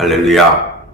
할렐루야.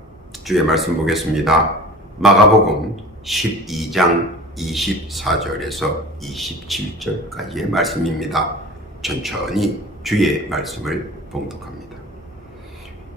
주의 말씀 보겠습니다. 마가복음 12장 24절에서 27절까지의 말씀입니다. 천천히 주의 말씀을 봉독합니다.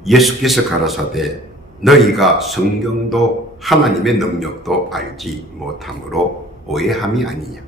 예수께서 가라사대 너희가 성경도 하나님의 능력도 알지 못함으로 오해함이 아니냐.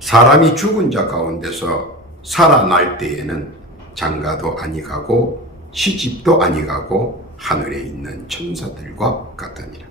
사람이 죽은 자 가운데서 살아날 때에는 장가도 아니가고 시집도 아니가고 하늘에 있는 천사들과 같으니라.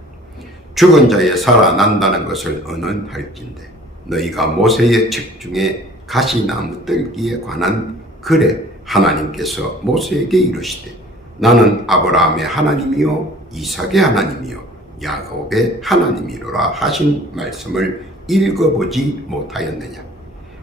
죽은 자의 살아난다는 것을 언언할진대 너희가 모세의 책 중에 가시나무 뜰기에 관한 글에 하나님께서 모세에게 이르시되 나는 아브라함의 하나님이요 이삭의 하나님이요 야곱의 하나님이로라 하신 말씀을 읽어보지 못하였느냐.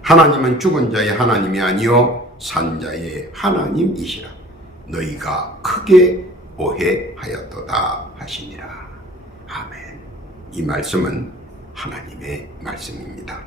하나님은 죽은 자의 하나님이 아니요 산 자의 하나님이시라. 너희가 크게 오해하였도다 하시니라. 아멘. 이 말씀은 하나님의 말씀입니다.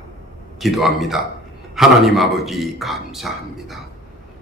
기도합니다. 하나님 아버지 감사합니다.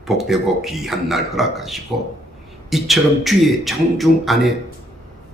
복되고 귀한 날 허락하시고 이처럼 주의 정중 안에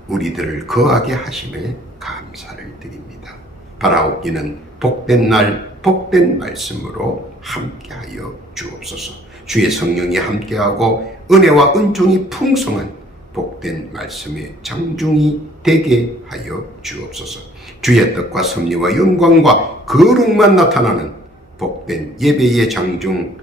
우리들을 거하게 하심에 감사를 드립니다. 바라옵기는 복된 날 복된 말씀으로 함께하여 주옵소서. 주의 성령이 함께하고 은혜와 은총이 풍성한 복된 말씀의 장중이 되게 하여 주옵소서. 주의 뜻과 섭리와 영광과 거룩만 나타나는 복된 예배의 장중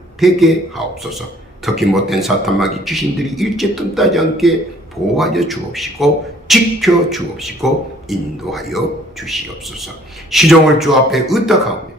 되게 하옵소서. 특히 못된 사탄마귀 귀신들이 일제 뜸따지 않게 보호하여 주옵시고 지켜 주옵시고 인도하여 주시옵소서. 시종을 주 앞에 의탁하오며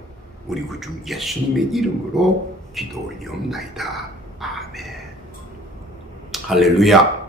우리 구주 예수님의 이름으로 기도 올리옵나이다. 아멘. 할렐루야.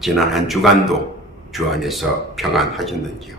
지난 한 주간도 주 안에서 평안하셨는지요?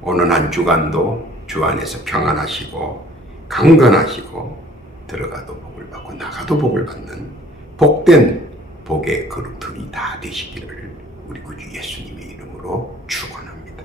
오늘 한 주간도 주 안에서 평안하시고 강건하시고 들어가도 복을 받고 나가도 복을 받는 복된 복의 그루터기 다 되시기를 우리 구주 예수님의 이름으로 축원합니다.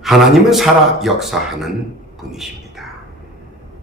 하나님은 살아 역사하는 분이십니다.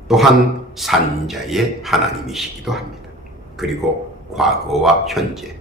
또한 산자의 하나님이시기도 합니다. 그리고 과거와 현재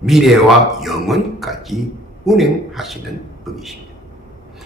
미래와 영원까지 운행하시는 분이십니다.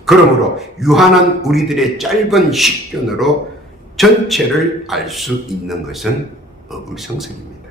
그러므로 유한한 우리들의 짧은 식견으로 전체를 알 수 있는 것은 어불성설입니다.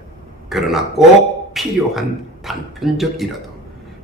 그러나 꼭 필요한 단편적이라도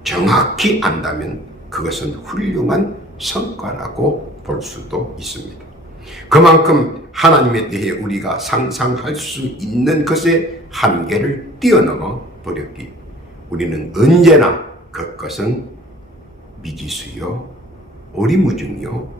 정확히 안다면 그것은 훌륭한 성과라고 볼 수도 있습니다. 그만큼 하나님에 대해 우리가 상상할 수 있는 것의 한계를 뛰어넘어 버렸기에 우리는 언제나 그것은 미지수요 오리무중이요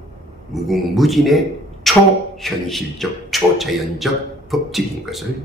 무궁무진의 초현실적 초자연적 법칙인 것을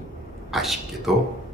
아쉽게도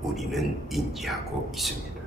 우리는 인지하고 있습니다.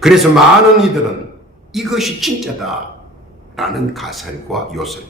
그래서 많은 이들은 이것이 진짜다 라는 가설과 요설,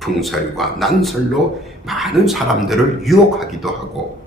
풍설과 난설로 많은 사람들을 유혹하기도 하고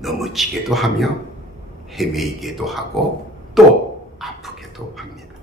넘어지게도 하며 헤매이기도 하고 또 아프게도 합니다.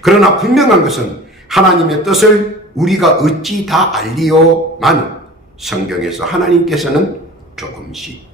그러나 분명한 것은 하나님의 뜻을 우리가 어찌 다 알리오만 성경에서 하나님께서는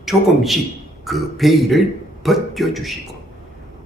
조금씩 그 베일을 벗겨주시고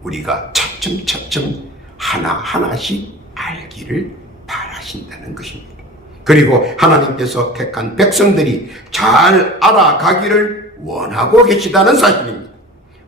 우리가 차츰차츰 하나하나씩 알기를 바라신다는 것입니다. 그리고 하나님께서 택한 백성들이 잘 알아가기를 원하고 계시다는 사실입니다.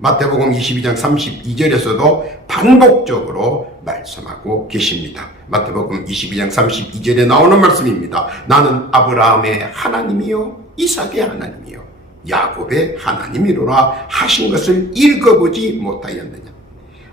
마태복음 22장 32절에서도 반복적으로 말씀하고 계십니다. 마태복음 22장 32절에 나오는 말씀입니다. 나는 아브라함의 하나님이요 이삭의 하나님이요 야곱의 하나님이로라 하신 것을 읽어보지 못하였느냐.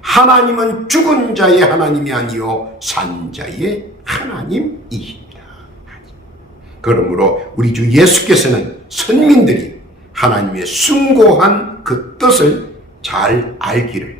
하나님은 죽은 자의 하나님이 아니요 산 자의 하나님이십니다. 그러므로 우리 주 예수께서는 선민들이 하나님의 숭고한 그 뜻을 잘 알기를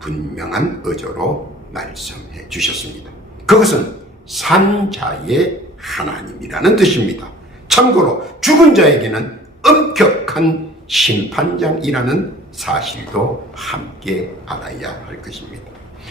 분명한 어조로 말씀해 주셨습니다. 그것은 산자의 하나님이라는 뜻입니다. 참고로 죽은 자에게는 엄격한 심판장이라는 사실도 함께 알아야 할 것입니다.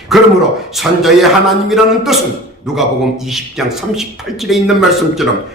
그러므로 산자의 하나님이라는 뜻은 누가복음 20장 38절에 있는 말씀처럼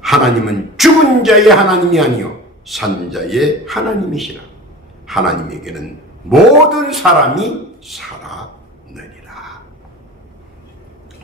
하나님은 죽은 자의 하나님이 아니요 산자의 하나님이시라. 하나님에게는 모든 사람이 살아느니라.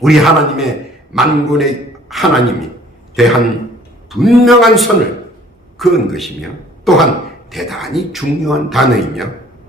우리 하나님의 만군의 하나님이 대한 분명한 선을 그은 것이며 또한 대단히 중요한 단어이며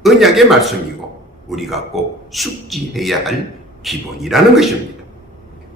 언약의 말씀이고 우리가 꼭 숙지해야 할 기본이라는 것입니다.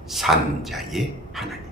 산자의 하나님.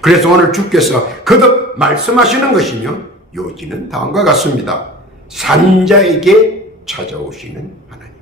그래서 오늘 주께서 거듭 말씀하시는 것이며 요지는 다음과 같습니다. 산자에게 찾아오시는 하나님.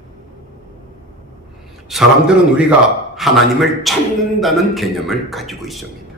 사람들은 우리가 하나님을 찾는다는 개념을 가지고 있습니다.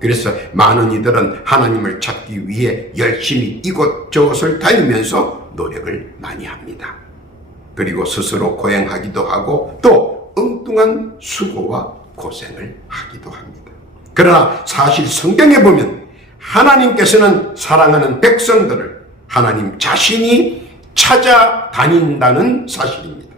그래서 많은 이들은 하나님을 찾기 위해 열심히 이곳저곳을 다니면서 노력을 많이 합니다. 그리고 스스로 고행하기도 하고 또 엉뚱한 수고와 고생을 하기도 합니다. 그러나 사실 성경에 보면 하나님께서는 사랑하는 백성들을 하나님 자신이 찾아다닌다는 사실입니다.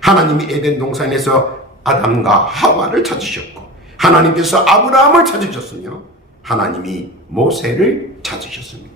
하나님이 에덴 동산에서 아담과 하와를 찾으셨고 하나님께서 아브라함을 찾으셨으며 하나님이 모세를 찾으셨습니다.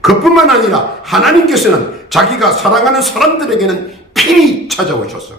그뿐만 아니라 하나님께서는 자기가 사랑하는 사람들에게는 필히 찾아오셔서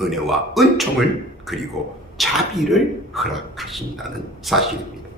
은혜와 은총을 그리고 자비를 허락하신다는 사실입니다.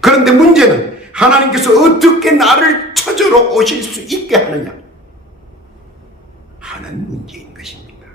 그런데 문제는 하나님께서 어떻게 나를 찾으러 오실 수 있게 하느냐 하는 문제인 것입니다.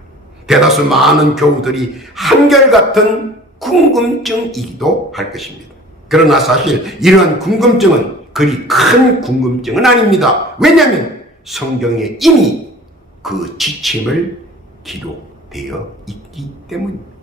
대다수 많은 교우들이 한결같은 궁금증이기도 할 것입니다. 그러나 사실 이러한 궁금증은 그리 큰 궁금증은 아닙니다. 왜냐하면 성경에 이미 그 지침을 기록되어 있기 때문입니다.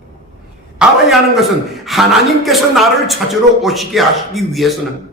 알아야 하는 것은 하나님께서 나를 찾으러 오시게 하시기 위해서는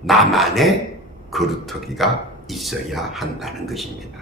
나만의 그루터기가 있어야 한다는 것입니다.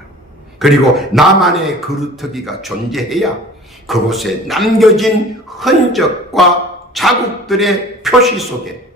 그리고 나만의 그루터기가 존재해야 그곳에 남겨진 흔적과 자국들의 표시 속에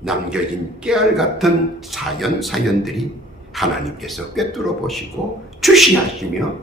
남겨진 깨알 같은 사연들이 하나님께서 꿰뚫어 보시고 주시하시며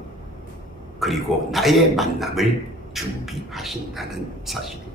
그리고 나의 만남을 준비하신다는 사실입니다.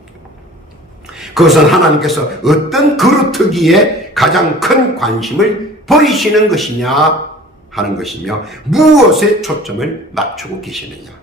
그것은 하나님께서 어떤 그루터기에 가장 큰 관심을 보이시는 것이냐 하는 것이며 무엇에 초점을 맞추고 계시느냐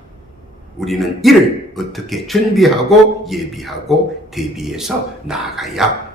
우리는 이를 어떻게 준비하고 예비하고 대비해서 나아가야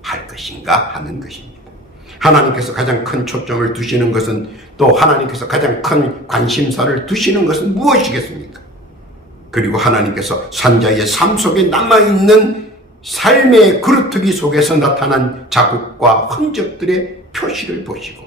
할 것인가 하는 것입니다. 하나님께서 가장 큰 초점을 두시는 것은 또 하나님께서 가장 큰 관심사를 두시는 것은 무엇이겠습니까? 그리고 하나님께서 산자의 삶 속에 남아있는 삶의 그루터기 속에서 나타난 자국과 흔적들의 표시를 보시고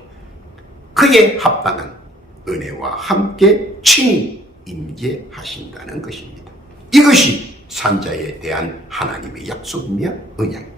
그에 합당한 은혜와 함께 친히 임재하신다는 것입니다. 이것이 산자에 대한 하나님의 약속이며 언약입니다.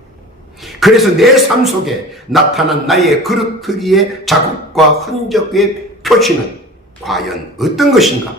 그래서 내 삶 속에 나타난 나의 그루터기의 자국과 흔적의 표시는 과연 어떤 것인가?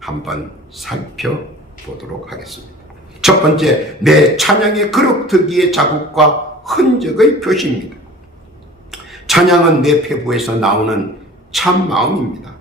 한번 살펴보도록 하겠습니다. 첫 번째, 내 찬양의 그루터기의 자국과 흔적의 표시입니다. 찬양은 내 폐부에서 나오는 참 마음입니다.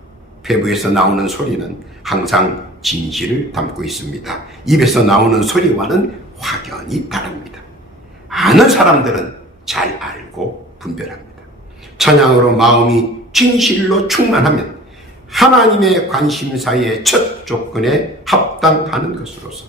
폐부에서 나오는 소리는 항상 진실을 담고 있습니다. 입에서 나오는 소리와는 확연히 다릅니다. 아는 사람들은 잘 알고 분별합니다. 찬양으로 마음이 진실로 충만하면 하나님의 관심사의 첫 조건에 합당하는 것으로서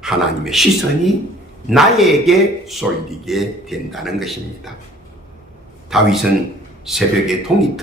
하나님의 시선이 나에게 쏠리게 된다는 것입니다. 다윗은 새벽에 동이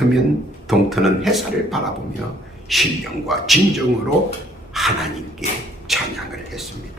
동트는 햇살을 바라보며 신령과 진정으로 하나님께 찬양을 했습니다.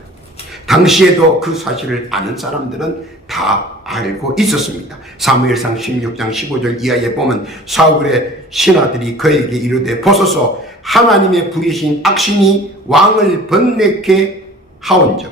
당시에도 그 사실을 아는 사람들은 다 알고 있었습니다. 사무엘상 16장 15절 이하에 보면 사울의 신하들이 그에게 이르되 보소서 하나님의 부리신 악신이 왕을 번뇌케 하온즉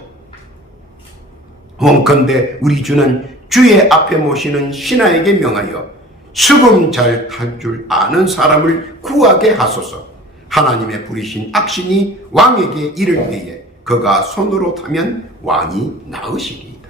원컨대 우리 주는 주의 앞에 모시는 신하에게 명하여 수금 잘 탈 줄 아는 사람을 구하게 하소서. 하나님의 부리신 악신이 왕에게 이를 때에 그가 손으로 타면 왕이 나으시리이다.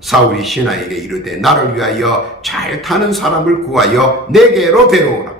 사울이 신하에게 이르되 나를 위하여 잘 타는 사람을 구하여 내게로 데려오라.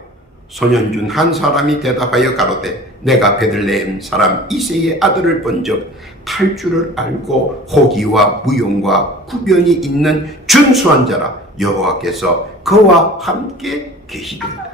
소년중 한 사람이 대답하여 가로되 내가 베들레헴 사람 이새의 아들을 본즉 탈 줄을 알고 호기와 무용과 구변이 있는 준수한 자라. 여호와께서 그와 함께 계시리이다.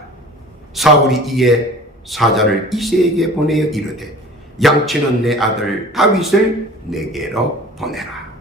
사울이 이에 사자를 이새에게 보내어 이르되 양치는 내 아들 다윗을 내게로 보내라.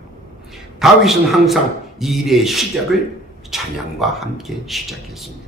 다윗은 항상 이 일의 시작을 찬양과 함께 시작했습니다.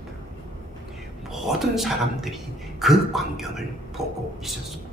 모든 사람들이 그 광경을 보고 있었습니다.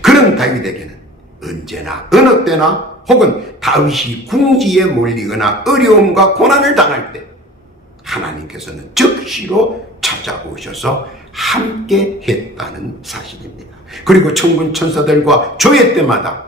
그런 다윗에게는 언제나 어느 때나 혹은 다윗이 궁지에 몰리거나 어려움과 고난을 당할 때 하나님께서는 즉시로 찾아오셔서 함께 했다는 사실입니다. 그리고 천군 천사들과 조회 때마다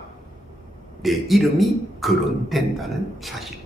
내 이름이 거론된다는 사실입니다.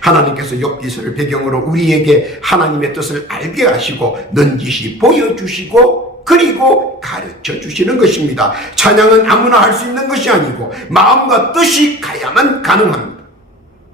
하나님께서 욥기서를 배경으로 우리에게 하나님의 뜻을 알게 하시고 넌지시 보여주시고 그리고 가르쳐 주시는 것입니다. 찬양은 아무나 할 수 있는 것이 아니고 마음과 뜻이 가야만 가능합니다.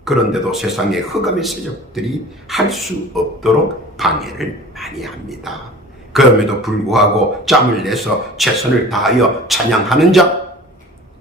그런데도 세상의 흑암의 세력들이 할 수 없도록 방해를 많이 합니다. 그럼에도 불구하고 짬을 내서 최선을 다하여 찬양하는 자,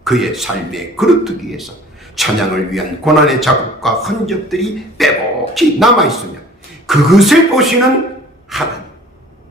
그의 삶의 그루터기에서 찬양을 위한 고난의 자국과 흔적들이 빼곡히 남아있으며 그것을 보시는 하나님,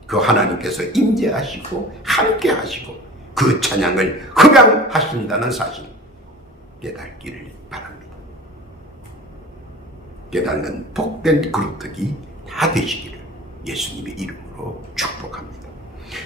그 하나님께서 임재하시고 함께 하시고 그 찬양을 흡양하신다는 사실 깨닫기를 바랍니다. 깨닫는 복된 그루터기 다 되시기를 예수님의 이름으로 축복합니다.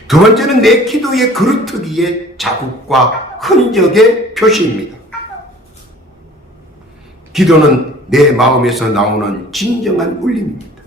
두 번째는 내 기도의 그루터기의 자국과 흔적의 표시입니다. 기도는 내 마음에서 나오는 진정한 울림입니다.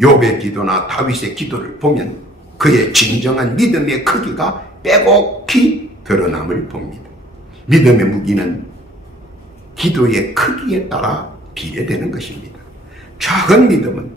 욥의 기도나 다윗의 기도를 보면 그의 진정한 믿음의 크기가 빼곡히 드러남을 봅니다. 믿음의 무기는 기도의 크기에 따라 비례되는 것입니다. 작은 믿음은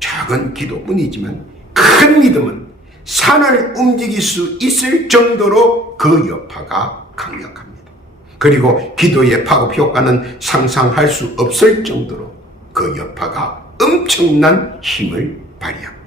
작은 기도뿐이지만 큰 믿음은 산을 움직일 수 있을 정도로 그 여파가 강력합니다. 그리고 기도의 파급 효과는 상상할 수 없을 정도로 그 여파가 엄청난 힘을 발휘합니다.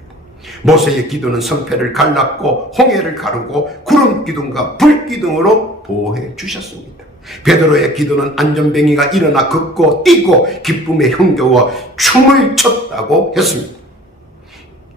모세의 기도는 성패를 갈랐고 홍해를 가르고 구름 기둥과 불 기둥으로 보호해 주셨습니다. 베드로의 기도는 안전뱅이가 일어나 걷고 뛰고 기쁨에 흥겨워 춤을 췄다고 했습니다.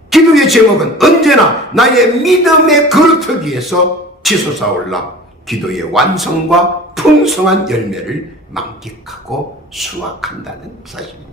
기도의 제목은 언제나 나의 믿음의 그루터기에서 치솟아올라 기도의 완성과 풍성한 열매를 만끽하고 수확한다는 사실입니다.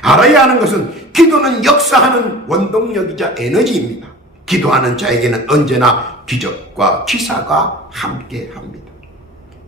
알아야 하는 것은 기도는 역사하는 원동력이자 에너지입니다. 기도하는 자에게는 언제나 기적과 기사가 함께합니다.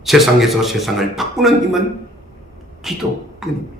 세상에서 세상을 바꾸는 힘은 기도뿐입니다.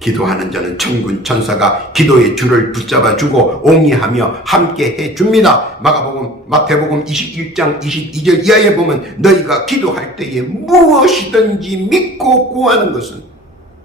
기도하는 자는 천군 천사가 기도의 줄을 붙잡아주고 옹이하며 함께 해줍니다. 마태복음 21장 22절 이하에 보면 너희가 기도할 때에 무엇이든지 믿고 구하는 것은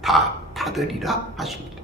다 받으리라 하십니다.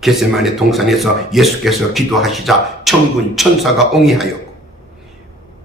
겟세마네 동산에서 예수께서 기도하시자 천군 천사가 옹이하였고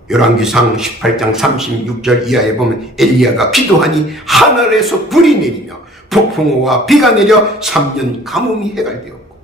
열왕기상 18장 36절 이하에 보면 엘리야가 기도하니 하늘에서 불이 내리며 폭풍우와 비가 내려 3년 가뭄이 해갈되었고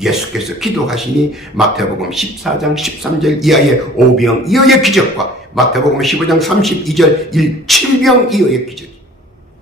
예수께서 기도하시니 마태복음 14장 13절 이하의 오병이어의 기적과 마태복음 15장 32절 7병이어의 기적이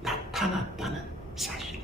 나타났다는 사실.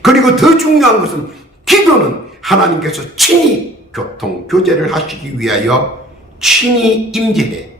그리고 더 중요한 것은 기도는 하나님께서 친히 교통교제를 하시기 위하여 친히 임재해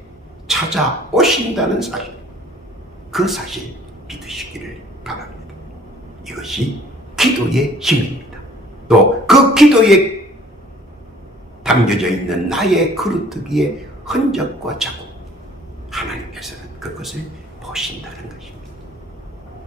찾아오신다는 사실. 그 사실 믿으시기를 바랍니다. 이것이 기도의 힘입니다. 또 그 기도에 담겨져 있는 나의 그루터기의 흔적과 자국, 하나님께서는 그것을 보신다는 것입니다.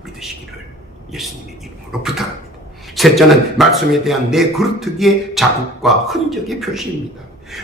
믿으시기를 예수님의 이름으로 부탁합니다. 셋째는 말씀에 대한 내 그루터기의 자국과 흔적의 표시입니다.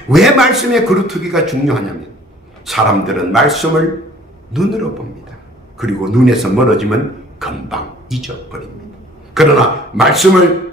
왜 말씀의 그루터기가 중요하냐면 사람들은 말씀을 눈으로 봅니다. 그리고 눈에서 멀어지면 금방 잊어버립니다. 그러나 말씀을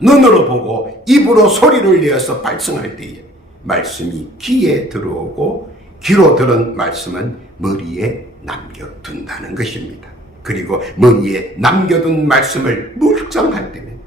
눈으로 보고 입으로 소리를 내어서 발성할 때에 말씀이 귀에 들어오고 귀로 들은 말씀은 머리에 남겨둔다는 것입니다. 그리고 머리에 남겨둔 말씀을 묵상할 때는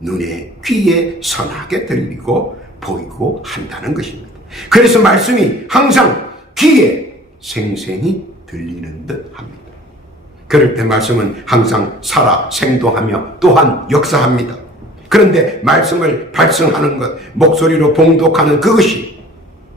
눈에 귀에 선하게 들리고 보이고 한다는 것입니다. 그래서 말씀이 항상 귀에 생생히 들리는 듯 합니다. 그럴 때 말씀은 항상 살아 생동하며 또한 역사합니다. 그런데 말씀을 발성하는 것, 목소리로 봉독하는 그것이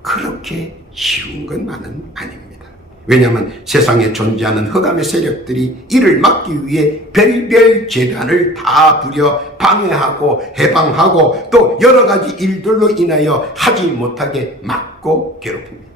그렇게 쉬운 것만은 아닙니다. 왜냐하면 세상에 존재하는 흑암의 세력들이 이를 막기 위해 별별 재단을 다 부려 방해하고 해방하고 또 여러 가지 일들로 인하여 하지 못하게 막고 괴롭힙니다.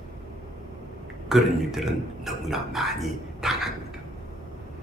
그런 일들은 너무나 많이 당합니다.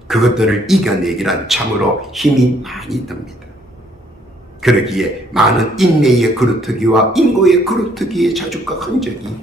그것들을 이겨내기란 참으로 힘이 많이 듭니다. 그러기에 많은 인내의 그루터기와 인고의 그루터기의 자죽과 흔적이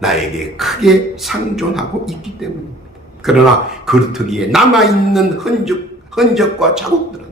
나에게 크게 상존하고 있기 때문입니다. 그러나 그루터기에 남아있는 흔적과 자국들은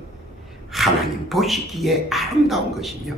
하나님 보시기에 아름다운 것이며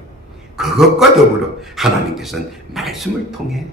그것과 더불어 하나님께서는 말씀을 통해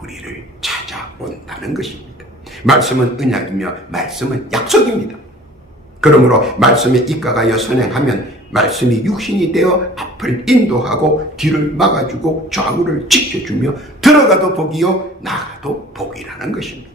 우리를 찾아온다는 것입니다. 말씀은 언약이며 말씀은 약속입니다. 그러므로 말씀에 입각하여 선행하면 말씀이 육신이 되어 앞을 인도하고 뒤를 막아주고 좌우를 지켜주며 들어가도 복이요 나가도 복이라는 것입니다.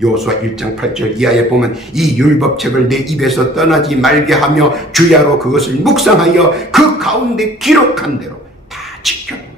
여호수아 1장 8절 이하에 보면 이 율법책을 내 입에서 떠나지 말게 하며 주야로 그것을 묵상하여 그 가운데 기록한 대로 다 지켜내라.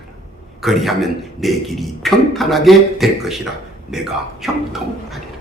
그리하면 내 길이 평탄하게 될 것이라 내가 형통하리라.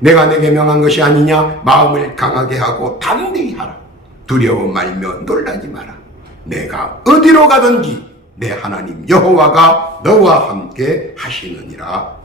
내가 내게 명한 것이 아니냐. 마음을 강하게 하고 담대히 하라. 두려워 말며 놀라지 마라. 내가 어디로 가든지 내 하나님 여호와가 너와 함께 하시느니라.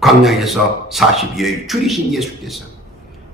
광야에서 40여일 줄이신 예수께서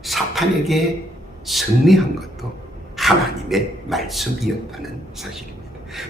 사탄에게 승리한 것도 하나님의 말씀이었다는 사실입니다.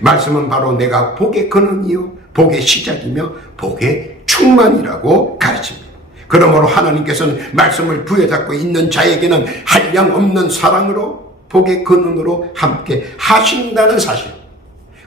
말씀은 바로 내가 복의 근원이요 복의 시작이며 복의 충만이라고 가르칩니다. 그러므로 하나님께서는 말씀을 부여잡고 있는 자에게는 한량없는 사랑으로 복의 근원으로 함께 하신다는 사실,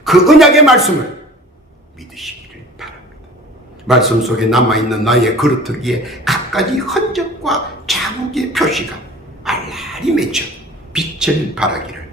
그 언약의 말씀을 믿으시기를 바랍니다. 말씀 속에 남아있는 나의 그루터기에 갖가지 흔적과 자국의 표시가 알알이 맺혀 빛을 발하기를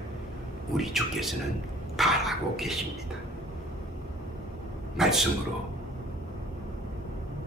우리 주께서는 바라고 계십니다. 말씀으로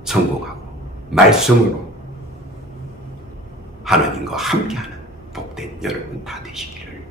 성공하고 말씀으로 하나님과 함께하는 복된 여러분 다 되시기를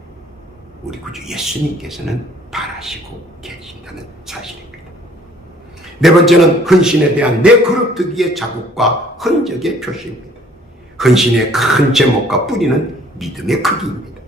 우리 구주 예수님께서는 바라시고 계신다는 사실입니다. 네 번째는 헌신에 대한 내 그루터기의 자국과 흔적의 표시입니다. 헌신의 큰 제목과 뿌리는 믿음의 크기입니다.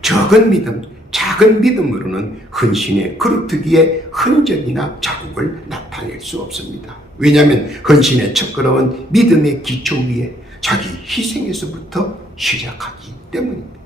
적은 믿음, 작은 믿음으로는 헌신의 그루터기의 흔적이나 자국을 나타낼 수 없습니다. 왜냐하면 헌신의 첫걸음은 믿음의 기초 위에 자기 희생에서부터 시작하기 때문입니다.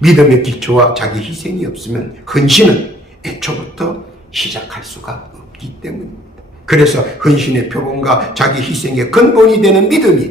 믿음의 기초와 자기 희생이 없으면 헌신은 애초부터 시작할 수가 없기 때문입니다. 그래서 헌신의 표본과 자기 희생의 근본이 되는 믿음이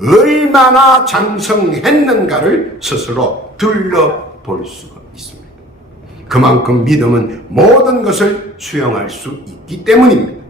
얼마나 장성했는가를 스스로 둘러볼 수가 있습니다. 그만큼 믿음은 모든 것을 수용할 수 있기 때문입니다.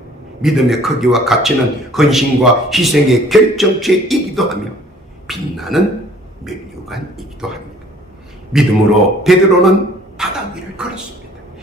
믿음의 크기와 가치는 헌신과 희생의 결정체이기도 하며 빛나는 면류관이기도 합니다. 믿음으로 베드로는 바다 위를 걸었습니다.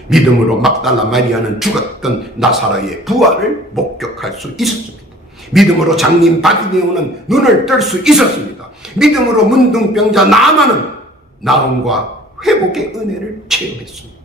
믿음으로 막달라 마리아는 죽었던 나사로의 부활을 목격할 수 있었습니다. 믿음으로 장님 바디메오는 눈을 뜰 수 있었습니다. 믿음으로 문둥병자 나아만은 나음과 회복의 은혜를 체험했습니다.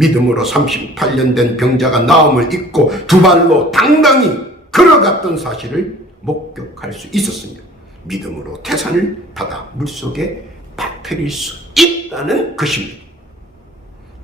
믿음으로 38년 된 병자가 나음을 입고 두 발로 당당히 걸어갔던 사실을 목격할 수 있었습니다. 믿음으로 태산을 바다 물속에 빠뜨릴 수 있다는 것입니다.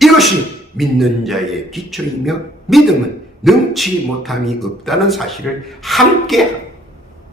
이것이 믿는 자의 기초이며 믿음은 능치 못함이 없다는 사실을 함께하고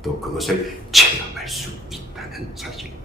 또 그것을 체험할 수 있다는 사실입니다.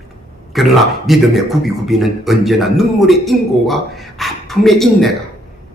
그러나 믿음의 구비구비는 언제나 눈물의 인고와 아픔의 인내가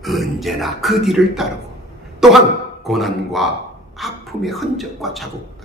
언제나 그 뒤를 따르고 또한 고난과 아픔의 흔적과 자국도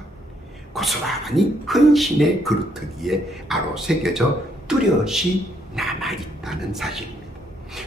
고스란히 헌신의 그루터기에 아로 새겨져 뚜렷이 남아있다는 사실입니다.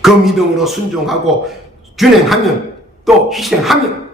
그 믿음으로 순종하고 준행하면 또 희생하면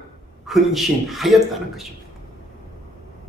헌신하였다는 것입니다.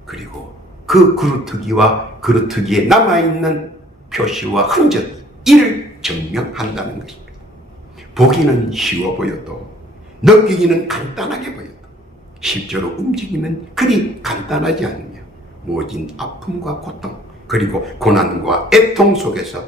그리고 그 그루터기와 그루터기에 남아있는 표시와 흔적이 이를 증명한다는 것입니다. 보기는 쉬워 보여도 느끼기는 간단하게 보여도 실제로 움직이면 그리 간단하지 않으며 모진 아픔과 고통 그리고 고난과 애통 속에서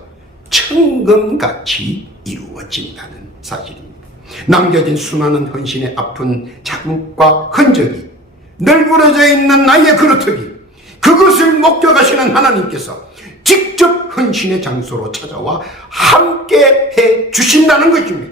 천금같이 이루어진다는 사실입니다. 남겨진 수많은 헌신의 아픈 자국과 흔적이 널브러져 있는 나의 그루터기, 그것을 목격하시는 하나님께서 직접 헌신의 장소로 찾아와 함께 해 주신다는 것입니다.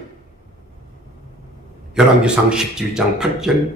열왕기상 17장 8절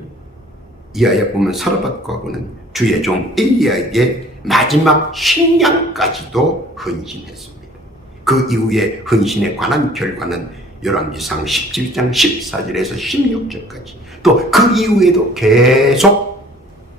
이하에 보면 사르밧과고는 주의 종 엘리야에게 마지막 식량까지도 헌신했습니다. 그 이후에 헌신에 관한 결과는 열왕기상 17장 14절에서 16절까지 또 그 이후에도 계속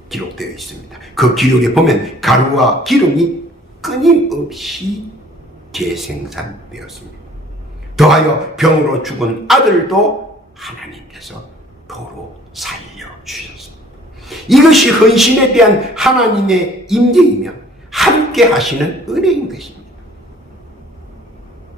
기록되어 있습니다. 그 기록에 보면 가루와 기름이 끊임없이 재생산되었습니다. 더하여 병으로 죽은 아들도 하나님께서 도로 살려주셨습니다. 이것이 헌신에 대한 하나님의 임재이며 함께 하시는 은혜인 것입니다.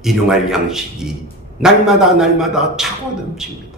일용할 양식이 날마다 차고 넘칩니다.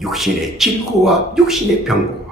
육신의 질고와 육신의 병고와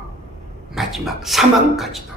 마지막 사망까지도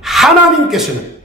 하나님께서는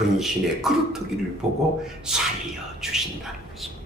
헌신의 그루터기를 보고 살려주신다는 것입니다.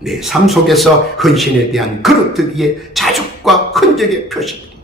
내 삶 속에서 헌신에 대한 그루터기의 자죽과 흔적의 표시들이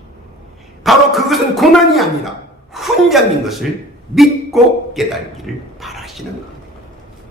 바로 그것은 고난이 아니라 훈장인 것을 믿고 깨달기를 바라시는 겁니다.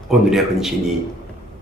오늘의 헌신이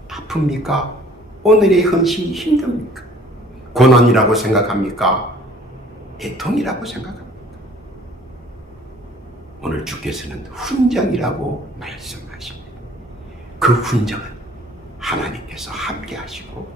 아픕니까? 오늘의 헌신이 힘듭니까? 고난이라고 생각합니까? 애통이라고 생각합니까? 오늘 주께서는 훈장이라고 말씀하십니다. 그 훈장은 하나님께서 함께 하시고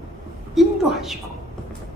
인도하시고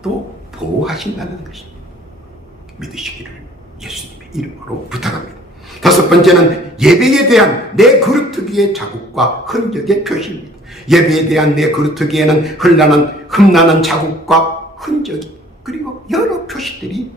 또 보호하신다는 것입니다. 믿으시기를 예수님의 이름으로 부탁합니다. 다섯 번째는 예배에 대한 내 그루터기의 자국과 흔적의 표시입니다. 예배에 대한 내 그루터기에는 흠나는 자국과 흔적이 그리고 여러 표시들이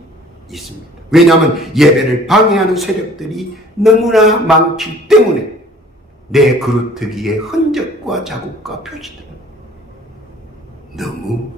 있습니다. 왜냐하면 예배를 방해하는 세력들이 너무나 많기 때문에 내 그루터기의 흔적과 자국과 표시들은 너무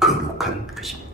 거룩한 것입니다.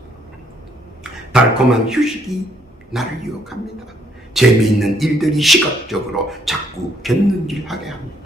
달콤한 휴식이 나를 유혹합니다. 재미있는 일들이 시각적으로 자꾸 곁눈질하게 합니다.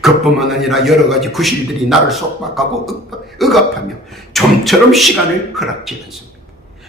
그뿐만 아니라 여러 가지 구실들이 나를 속박하고 억압하며 좀처럼 시간을 허락지 않습니다.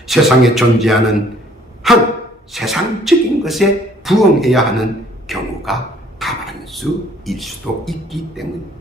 세상에 존재하는 한 세상적인 것에 부응해야 하는 경우가 다반수일 수도 있기 때문입니다.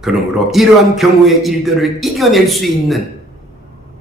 그러므로 이러한 경우의 일들을 이겨낼 수 있는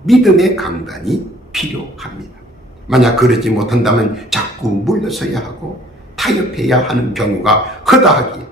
믿음의 강단이 필요합니다. 만약 그러지 못한다면 자꾸 물러서야 하고 타협해야 하는 경우가 허다하기에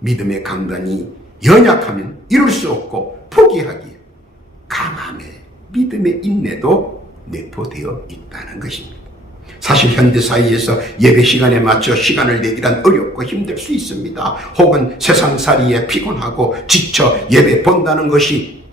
믿음의 강단이 연약하면 이룰 수 없고 포기하기에 강함의 믿음의 인내도 내포되어 있다는 것입니다. 사실 현대사회에서 예배 시간에 맞춰 시간을 내기란 어렵고 힘들 수 있습니다. 혹은 세상살이에 피곤하고 지쳐 예배 본다는 것이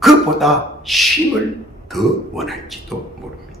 그보다 쉼을 더 원할지도 모릅니다.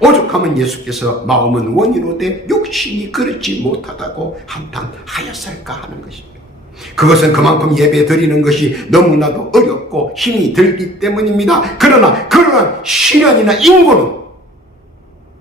오죽하면 예수께서 마음은 원이로되 욕심이 그렇지 못하다고 한탄하였을까 하는 것입니다. 그것은 그만큼 예배 드리는 것이 너무나도 어렵고 힘이 들기 때문입니다. 그러나 그러한 시련이나 인고는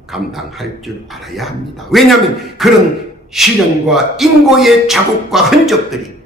감당할 줄 알아야 합니다. 왜냐하면 그런 시련과 인고의 자국과 흔적들이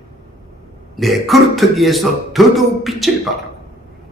내 그루터기에서 더더욱 빛을 발하고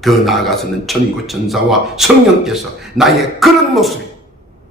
더 나아가서는 천구 천사와 성령께서 나의 그런 모습에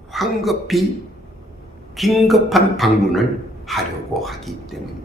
황급히 긴급한 방문을 하려고 하기 때문입니다.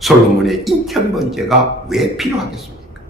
솔로몬의 인천 번제가 왜 필요하겠습니까?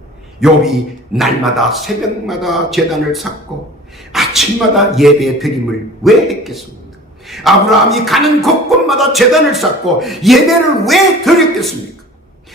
욥이 날마다 새벽마다 제단을 쌓고 아침마다 예배 드림을 왜 했겠습니까? 아브라함이 가는 곳곳마다 제단을 쌓고 예배를 왜 드렸겠습니까?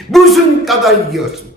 무슨 까닭이었습니까?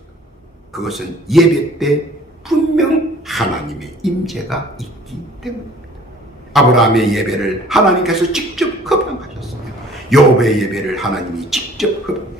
그것은 예배 때 분명 하나님의 임재가 있기 때문입니다. 아브라함의 예배를 하나님께서 직접 허방하셨으며 욥의 예배를 하나님이 직접 허방하고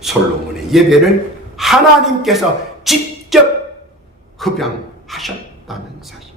솔로몬의 예배를 하나님께서 직접 허방하셨다는 사실입니다.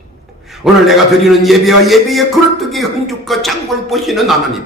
오늘 내가 드리는 예배와 예배의 그루터기의 흔적과 자국을 보시는 하나님,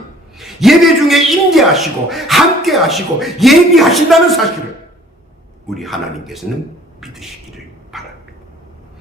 예배 중에 임재하시고 함께 하시고 예비하신다는 사실을 우리 하나님께서는 믿으시기를 바랍니다.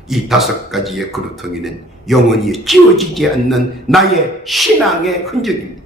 이 다섯 가지의 그루터기는 영원히 지워지지 않는 나의 신앙의 흔적입니다.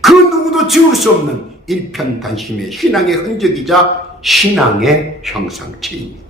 그 누구도 지울 수 없는 일편단심의 신앙의 흔적이자 신앙의 형성체입니다.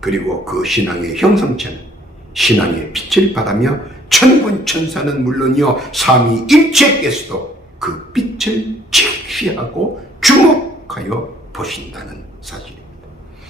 그리고 그 신앙의 형성체는 신앙의 빛을 발하며 천군 천사는 물론이요 삼위일체께서도 그 빛을 직시하고 주목하여 보신다는 사실입니다.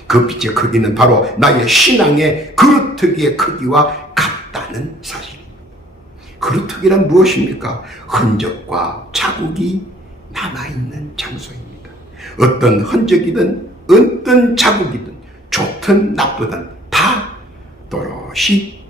그 빛의 크기는 바로 나의 신앙의 그루터기의 크기와 같다는 사실입니다. 그루터기란 무엇입니까? 흔적과 자국이 남아있는 장소입니다. 어떤 흔적이든 어떤 자국이든 좋든 나쁘든 다 또렷이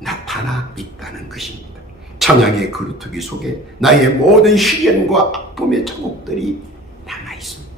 나타나 있다는 것입니다. 찬양의 그루터기 속에 나의 모든 시련과 아픔의 자국들이 남아 있습니다.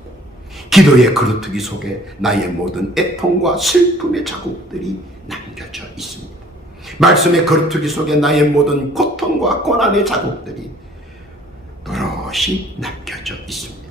기도의 그루터기 속에 나의 모든 애통과 슬픔의 자국들이 남겨져 있습니다. 말씀의 그루터기 속에 나의 모든 고통과 고난의 자국들이 또렷이 남겨져 있습니다.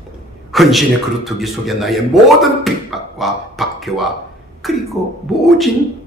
헌신의 그루터기 속에 나의 모든 핍박과 박해와 그리고 모진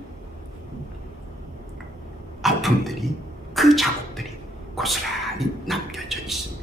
아픔들이 그 자국들이 고스란히 남겨져 있습니다.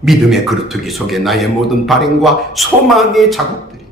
믿음의 그루터기 속에 나의 모든 발행과 소망의 자국들이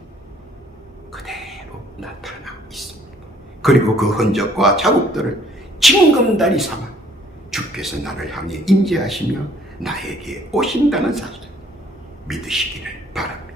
그대로 나타나 있습니다. 그리고 그 흔적과 자국들을 징검다리 삼아 주께서 나를 향해 임재하시며 나에게 오신다는 사실을 믿으시기를 바랍니다.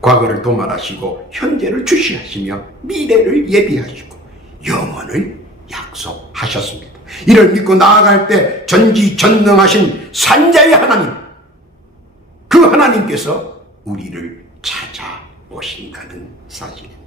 과거를 도말하시고 현재를 주시하시며 미래를 예비하시고 영원을 약속하셨습니다. 이를 믿고 나아갈 때 전지전능하신 산자의 하나님, 그 하나님께서 우리를 찾아오신다는 사실입니다.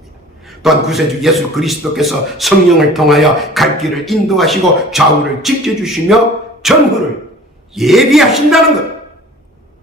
또한 구세주 예수 그리스도께서 성령을 통하여 갈 길을 인도하시고 좌우를 지켜주시며 전후를 예비하신다는 것,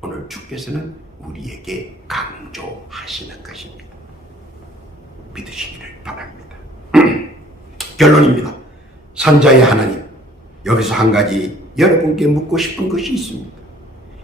오늘 주께서는 우리에게 강조하시는 것입니다. 믿으시기를 바랍니다. 결론입니다. 산자의 하나님, 여기서 한 가지 여러분께 묻고 싶은 것이 있습니다.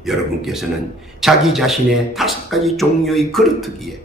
여러분께서는 자기 자신의 5가지 종류의 그루터기에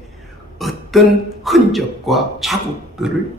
어떤 흔적과 자국들을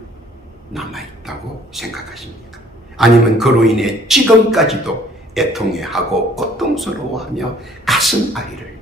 남아있다고 생각하십니까? 아니면 그로 인해 지금까지도 애통해하고 고통스러워하며 가슴 아이를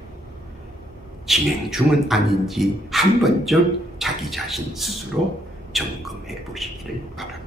진행 중은 아닌지 한 번쯤 자기 자신 스스로 점검해 보시기를 바랍니다.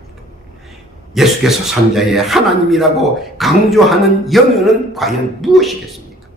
예수께서 산자의 하나님이라고 강조하는 연유는 과연 무엇이겠습니까?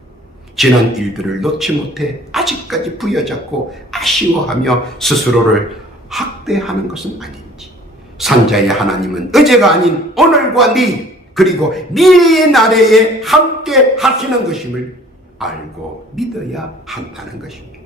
지난 일들을 놓지 못해 아직까지 부여잡고 아쉬워하며 스스로를 학대하는 것은 아닌지, 산자의 하나님은 어제가 아닌 오늘과 내일 그리고 미래의 날에 함께 하시는 것임을 알고 믿어야 한다는 것입니다.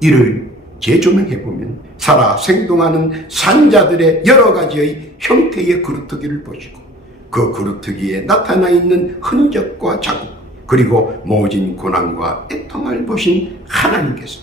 이를 재조명해보면 살아 생동하는 산자들의 여러 가지의 형태의 그루터기를 보시고 그 그루터기에 나타나 있는 흔적과 자국 그리고 모진 고난과 애통을 보신 하나님께서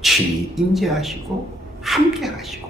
친히 임재하시고 함께하시고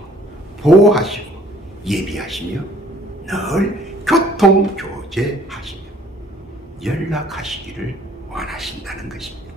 보호하시고 예비하시며 늘 교통교제하시며 연락하시기를 원하신다는 것입니다.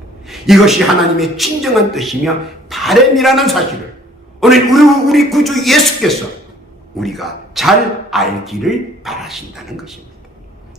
이것이 하나님의 진정한 뜻이며 바람이라는 사실을 오늘 우리 구주 예수께서 우리가 잘 알기를 바라신다는 것입니다.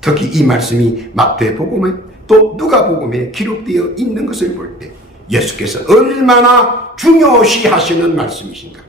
특히 이 말씀이 마태복음에 또 누가복음에 기록되어 있는 것을 볼 때 예수께서 얼마나 중요시 하시는 말씀이신가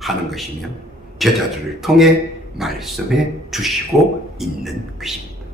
하는 것이며 제자들을 통해 말씀해 주시고 있는 것입니다.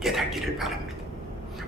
깨닫기를 바랍니다.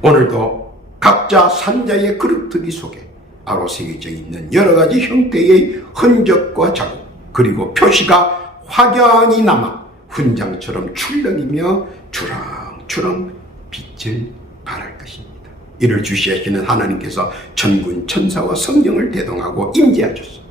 오늘도 각자 산자의 그루터기 속에 바로 새겨져 있는 여러 가지 형태의 흔적과 자국 그리고 표시가 확연히 남아 훈장처럼 출렁이며 주렁주렁 빛을 발할 것입니다. 이를 주시하시는 하나님께서 천군 천사와 성령을 대동하고 임재하셔서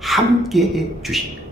함께해 주십니다.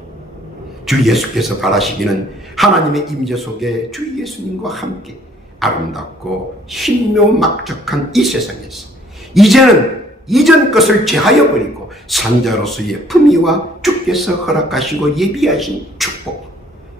주 예수께서 바라시기는 하나님의 임재 속에 주 예수님과 함께 아름답고 신묘막적한 이 세상에서 이제는 이전 것을 제하여 버리고 산자로서의 품위와 주께서 허락하시고 예비하신 축복,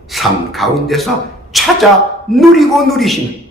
삶 가운데서 찾아 누리고 누리시는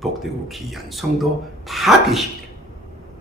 복되고 귀한 성도 다 되시기를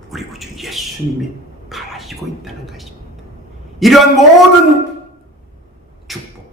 우리 구주 예수님이 바라시고 있다는 것입니다. 이러한 모든 축복,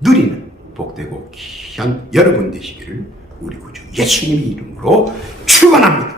누리는 복되고 귀한 여러분 되시기를 우리 구주 예수님의 이름으로 축원합니다.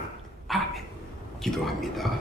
아멘. 기도합니다.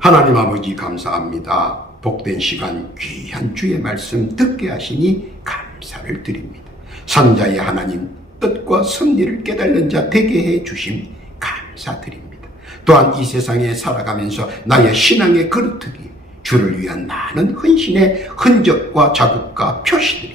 하나님 아버지 감사합니다. 복된 시간 귀한 주의 말씀 듣게 하시니 감사를 드립니다. 산자의 하나님 뜻과 섭리를 깨달는 자 되게 해 주심 감사드립니다. 또한 이 세상에 살아가면서 나의 신앙의 그루터기 주를 위한 많은 헌신의 흔적과 자국과 표시들이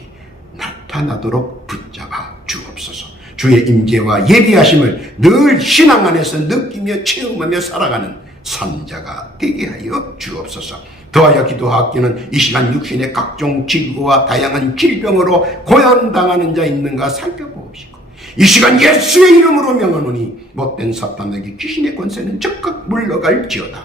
나타나도록 붙잡아 주옵소서. 주의 임재와 예비하심을 늘 신앙 안에서 느끼며 체험하며 살아가는 산자가 되게 하여 주옵소서. 더하여 기도하기는 이 시간 육신의 각종 질고와 다양한 질병으로 고난당하는 자 있는가 살펴보옵시고, 이 시간 예수의 이름으로 명하노니 못된 사탄에게 귀신의 권세는 즉각 물러갈지어다.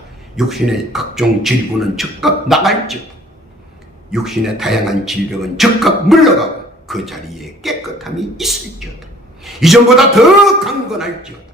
육신의 각종 질고는 즉각 나갈지어다. 육신의 다양한 질병은 즉각 물러가고 그 자리에 깨끗함이 있을지어다. 이전보다 더 강건할지어다.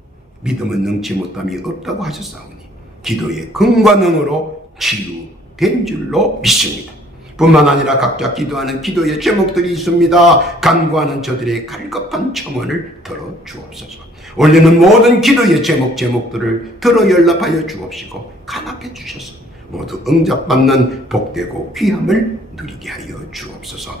믿음은 능치 못함이 없다고 하셨사오니 기도의 근관능으로 치유된 줄로 믿습니다. 뿐만 아니라 각자 기도하는 기도의 제목들이 있습니다. 간구하는 저들의 갈급한 청원을 들어 주옵소서. 올리는 모든 기도의 제목들을 들어 연락하여 주옵시고 간합해 주셔서 모두 응답받는 복되고 귀함을 누리게 하여 주옵소서.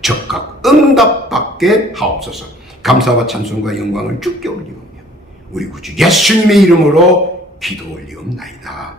즉각 응답받게 하옵소서. 감사와 찬송과 영광을 주께 올리오며 우리 구주 예수님의 이름으로 기도 올리옵나이다.